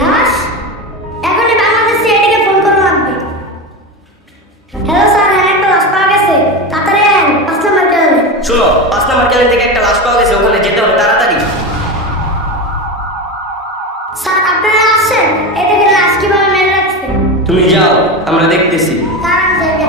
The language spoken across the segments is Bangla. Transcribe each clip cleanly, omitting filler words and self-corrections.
লাশ? এখনই বাংলাদেশ সিআইডিকে ফোন করা লাগবে। হ্যালো স্যার, একটা লাশ পাওয়া গেছে, তাড়াতাড়ি আয়েন 5 নাম্বার ক্যালেন্ডারে। শোনো, 5 নাম্বার ক্যালেন্ডার থেকে একটা লাশ পাওয়া গেছে, ওখানে যেতে হবে তাড়াতাড়ি। স্যার আপনারা আসছেন, এই দেখেন লাশ কিভাবে মেরে রাখছে। তুমি যাও, আমরা দেখতেছি। দাঁড়ান জায়গা।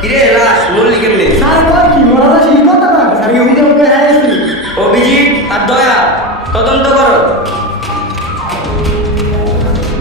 কিরে লাশ মরলি কেমনে? স্যার কয় কি মরা লাশ এই কথা না স্যার এই উঠে উঠে আইছি। অভিজিৎ আর দয়া তদন্ত করো।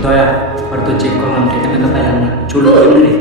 দয়া আর তো চেক করলাম ঠিকানা তো পাইলাম না। চলো রে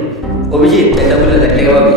অভিজিৎ এটা বলে দেখলে পাবি।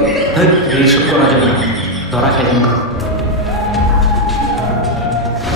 এইসব করা যাবে না, ধরা খাইলাম।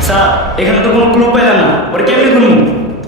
স্যার এখানে তো কোনো ক্লু পেলাম না, ওটা কেমনি খুলবো?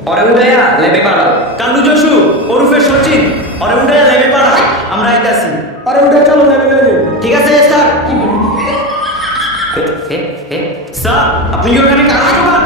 পরে উদয়া লেবে পাড়াও। কালু যশু ওরফে সচিন, ওরে উঠে লেবে পাড়া, আমরা আইতাছি। আরে উঠে চলো যাবে যাবে। ঠিক আছে স্যার। স্যার আপনি কি ওখানে কাজ করবেন?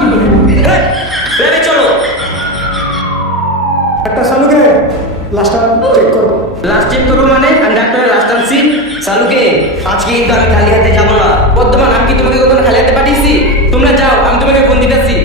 লেবে চলো। একটা সালুকে লাস্টটা চেক করো। লাস্ট চেক করো মানে আমি ডাক্তারের লাস্ট আনছি। সালুকে আজকে কিন্তু আমি খালি হাতে যাবো না। বর্তমান আমি কি তোমাকে কখনো খালি হাতে পাঠিয়েছি? তোমরা যাও, আমি তোমাকে ফোন দিতেছি।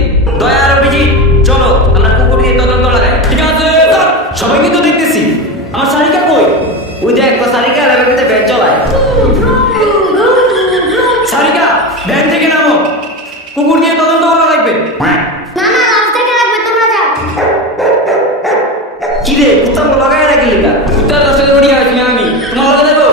দয়া আর অভিজিৎ চলো, আমরা কুকুর দিয়ে তদন্ত লাগাই। ঠিক আছে স্যার, সবাই কিন্তু দেখতেছি। আমার শালিকা কই? ওই দেখ সারিকা লেবে ব্যাগ চলায়। শালিকা ভ্যান থেকে নামো, কুকুর দিয়ে তদন্ত করা লাগবে। না না, লাশ থেকে লাগবে, তোমরা যাও। কি রে কুত্তার লাগাই রাখলি না? কুত্তার কাছে দৌড়িয়ে আসি আমি, তোমার লগে যাবো।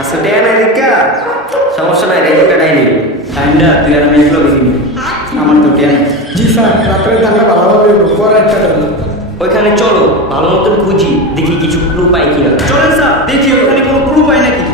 আচ্ছা দেয়া নাই দেখা, সমস্যা নাই রে, একটা ডাইনি। টাইমটা তুই আর আমি একলো দেখিনি, আমার তো জ্ঞান। জি স্যার রাত্রে ধানটা ভালোভাবে পরে একটা দেবো। ওইখানে চলো, ভালো মতন খুঁজি, দেখি কিছু ক্লু পাই কিনা। চলেন স্যার, দেখি ওখানে কোনো ক্লু পাই নাকি।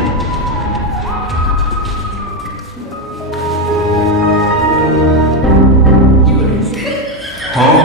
হ্যাঁ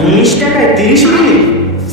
19 টাকায় 30 মিনিট?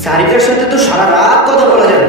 সারিকার সাথে তো সারা রাত কথা বলা যাবে।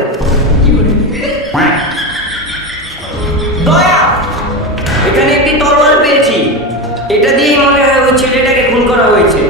দয়া, এখানে একটি তলোয়ার পেয়েছি, এটা দিয়েই মনে হয় ওই ছেলেটাকে খুন করা হয়েছে।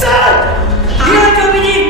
স্যার কি হয়েছে অভিজিৎ?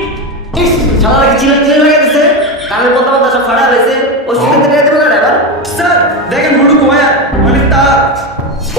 ইস শালা কি চিল্লা লাগাইতেছে, কানের কথা কথা সব ফাড়া হয়েছে। ওর সাথে দেখা দেবে না এবার। স্যার দেখেন হুডু কোয়া মানে তার।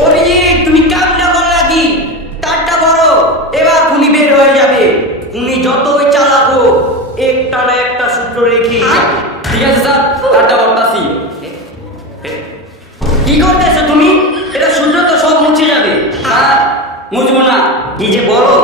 অভিজিৎ তুমি কামটা করলা কি? তারটা বড়, এবার খুনি বের হয়ে যাবে। খুনি যতই চালাবো একটা না একটা সূত্র রেখেই যাবে। ঠিক আছে স্যার, তারটা বলতাছি। কি করতেছো তুমি? এটা সূত্র তো সব মুছে যাবে। স্যার মুছবো না, কি যে বলো।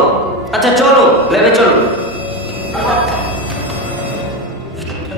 আচ্ছা চলো লেবে চলো।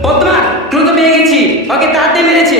বর্তমান ক্লু তো পেয়ে গেছি, ওকে তার দিয়ে মেরেছে।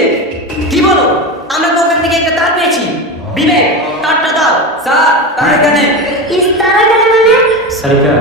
কি বলো? আমরা তো ওখান থেকে একটা তার পেয়েছি। বিবেক তারটা দাও। স্যার তার এখানে। ইস্তারা গেলে মানে? সারিকা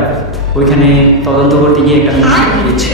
ওইখানে তদন্ত করতে গিয়ে একটা মেয়ে পেয়েছে।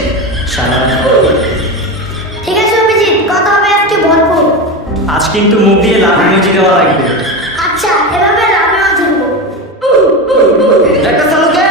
সারা ঠিক আছে অভিজিৎ, কথা হবে আজকে ভরপুর। আজ কিন্তু মুখ দিয়ে লাভ ইমোজি দেওয়া লাগবে। আচ্ছা এভাবে লাভেও ধরবো। একটা সালুকে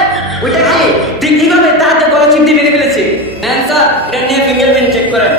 ওইটা কি ঠিক কিভাবে তার যে গলা চিমটি মেরে ফেলেছে? হ্যাঁ স্যার, এটা নিয়ে ফিঙ্গারপ্রিন্ট চেক করেন।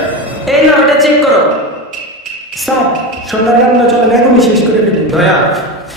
এই না ওটা চেক করো। স্যার সন্ধ্যার আমরা চলেন এখনই শেষ করে ফেলি। দয়া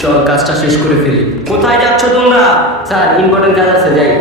চল কাজটা শেষ করে ফেলি। কোথায় যাচ্ছ তোমরা? স্যার ইম্পর্টেন্ট কাজ আছে, যাই।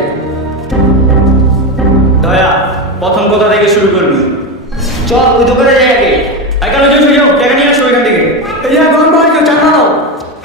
দয়া প্রথম কথা থেকে শুরু করবি। চল ওই দোকানে যাই আগে। এখানে যে যাও, টাকা নিয়ে আসো এখান থেকে। এই যে গণবাড়িকে চাঁদা দাও।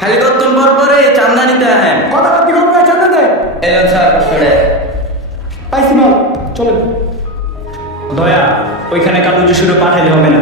খালি কতক্ষণ পর পরে চান্দা নিতে হয়। কথা বার্তি গণবাড়ি চাঁদা দেয়। এলেন স্যার শুনে। পাইছি মাল চলেন। দয়া ওইখানে কালু যশুরে পাঠাইলে হবে না,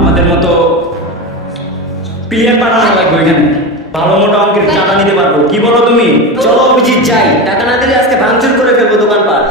আমাদের মতো প্লেয়ার পাঠানো লাগবে ওইখানে। ভালো মোটা অঙ্কের চাঁদা নিতে পারবো, কি বলো তুমি? চলো অভিজিৎ যাই, টাকা না দিলে আজকে ভাঙচুর করে ফেলবো দোকানপাট।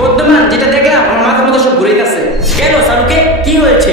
বর্তমান যেটা দেখলাম আমার মাথার মতো সব ঘুরে গেছে। কেন সালুকে কি হয়েছে?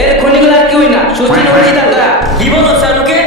এর খনিগুলো আর কেউই না, সত্যি অভিজিৎ আর দয়া। কি বলো সালুকে?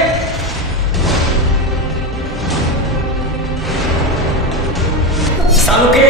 সালুকে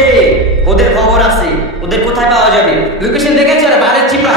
ওদের খবর আছে, ওদের কোথায় পাওয়া যাবে? লোকেশন দেখেছো? আর বারের চিপা।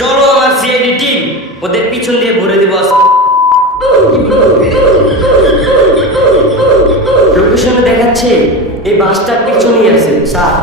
চলো আমার সিআইডি টিম ওদের পিছন দিয়ে ভরে দেবো। লোকেশনে দেখাচ্ছে এই বাসটার পিছনেই আছে। স্যার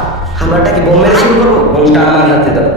আমরাটা কি বোম মেরে শুরু করবো? বোমটা আমার হাতে দাও।